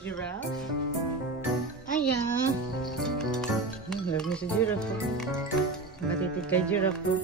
giraffe? Ayan. Love mo si giraffe. Matitig kay giraffe.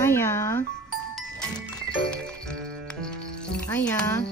Ayan. Ayan.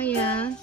Ayan.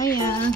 Ayan.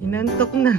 Inantok na.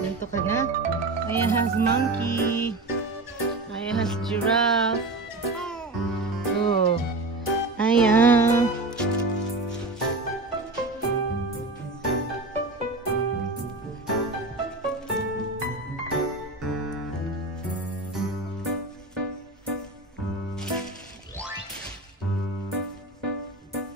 Inantok ka na. Ayan has monkey. Ayan has giraffe. Oh. Ayan.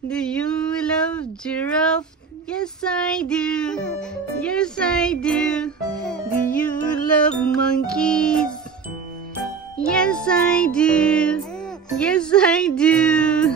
Do you love giraffe? Yes, I do. Yes, I do. Do you love monkeys? Yes, I do. Yes, I do.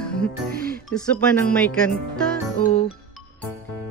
Gusto pa ng may kanta. Oh.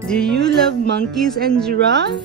Do you love monkeys and giraffe?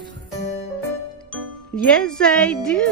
Yes, I do.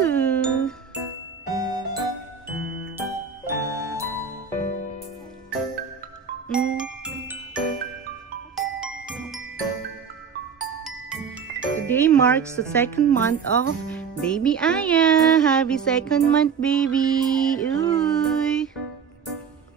Today marks the 2nd month of baby Aya. Happy 2nd month, baby. Uy.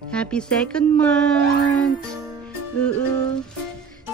Happy 2nd month.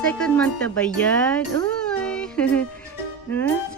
2nd month na ba yan? Uy.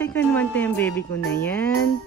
2nd month na yung baby ko na yan.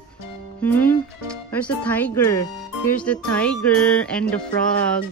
Where's the tiger? Here's the tiger and the frog.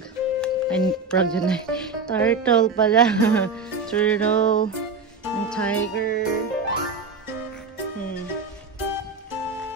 And frog yun na. Turtle pala. Turtle and tiger.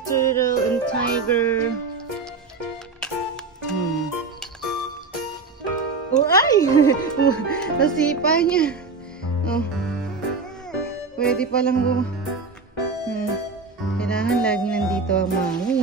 Turtle and tiger. Oh, ay! Nasipa niya. Oh. Pwede palang kailangan lagi nandito ang mami.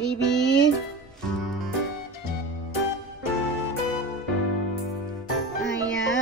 Baby.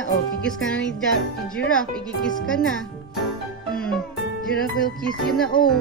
Oh, kikis ka na ni giraffe. Ikikis ka na. Giraffe will kiss you na. Oh.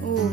Oh.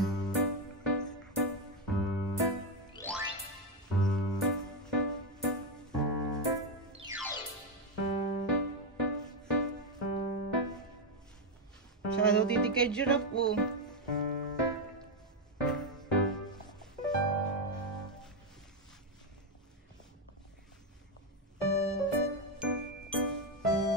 Saka daw titig kay giraffe. Oh.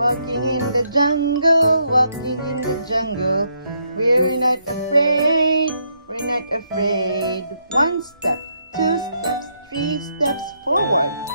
Walking in the jungle, walking in the jungle. We're not afraid, we're not afraid. 1 step, 2 steps, 3 steps forward.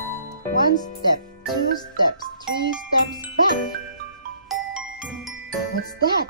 1 step, 2 steps, 3 steps back. What's that?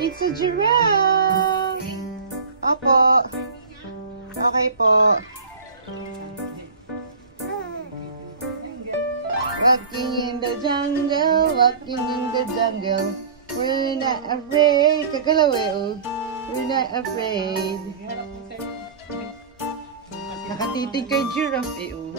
It's a giraffe. Opo. Okay po. Walking in the jungle, walking in the jungle. We're not afraid. Kagalaw eh, oh. We're not afraid. Nakatitig kay giraffe eh oh.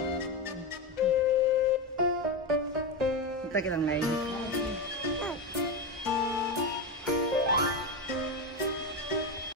Kita kitang live.